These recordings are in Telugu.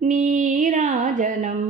నీరాజనం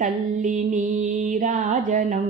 తల్లి నీరాజనం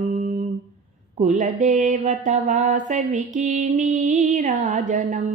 కులదేవత వాసవికి నీరాజనం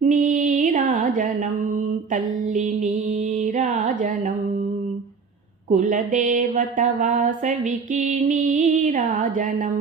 నీరాజనం తల్లి నీరాజనం కులదేవత వాసవికి నీరాజనం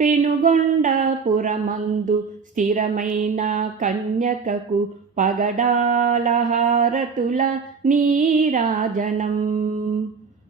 పెనుగొండపురమందు స్థిరమైన కన్యకకు పగడాల హారతుల నీరాజనం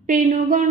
పెనుగొండపురమందు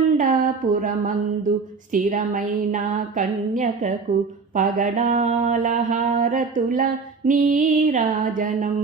స్థిరమైన కన్యకకు పగడాల హారతుల నీరాజనం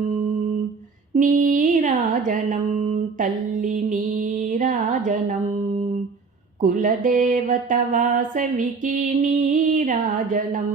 నీరాజనం తల్లి నీరాజనం కులదేవత వాసవికి నీరాజనం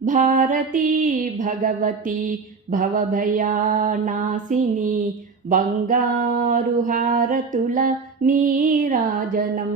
భారతీ భగవతి భవభయానాశిని బంగారు హారతుల నీరాజనం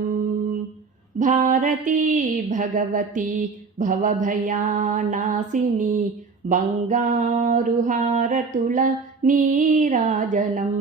భారతీ భగవతి భవభయానాశిని బంగారు హారతుల నీరాజనం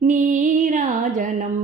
నీరాజనం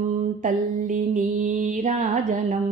తల్లి నీరాజనం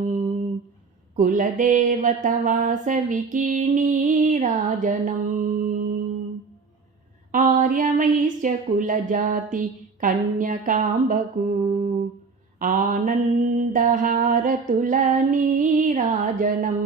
కులదేవత వాసవికి నీరాజనం ఆర్యవైశ్య కులజాతి కన్యకాంబకు ఆనందహారతుల నీరాజనం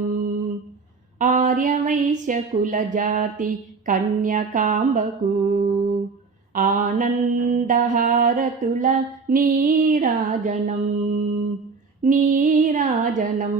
ఆర్యవైశ్య కులజాతి కన్యకాంబకు ఆనందహారతుల నీరాజనం నీరాజనం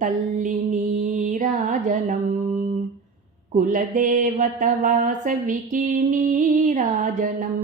తల్లి నీరాజనం కులదేవత వాసవికి నీరాజనం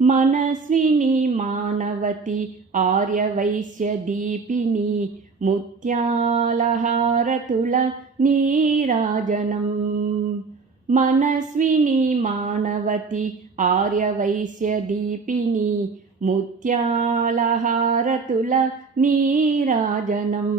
మనస్విని మానవతి ఆర్యవైశ్య దీపిని ముత్యాల హారతుల నీరాజనం మనస్విని మానవతి ఆర్యవైశ్య దీపిని ముత్యాల హారతుల నీరాజనం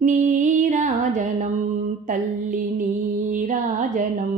నీరాజనం తల్లి నీరాజనం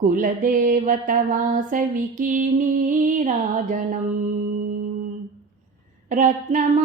కులదేవత వాసవికి నీరాజనం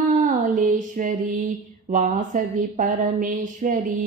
రత్నమాలేశ్వరి వాసవి పరమేశ్వరి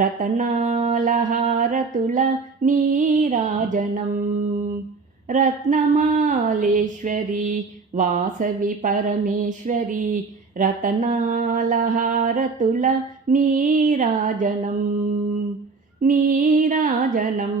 రతనాల హారతుల నీరాజనం రత్నమాలేశ్వరి వాసవి పరమేశ్వరి రతనాల హారతుల నీరాజనం నీరాజనం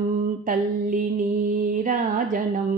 తల్లి నీరాజనం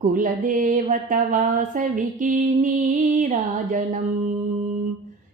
కులదేవత వాసవికి నీరాజనం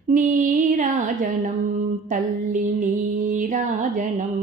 నీరాజనం తల్లి నీరాజనం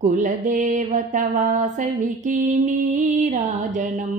కులదేవత వాసవికి నీరాజనం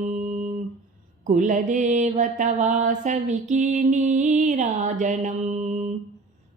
కులదేవత వాసవికి నీరాజనం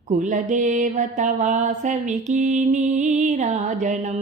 కులదేవత వాసవికి నీరాజనం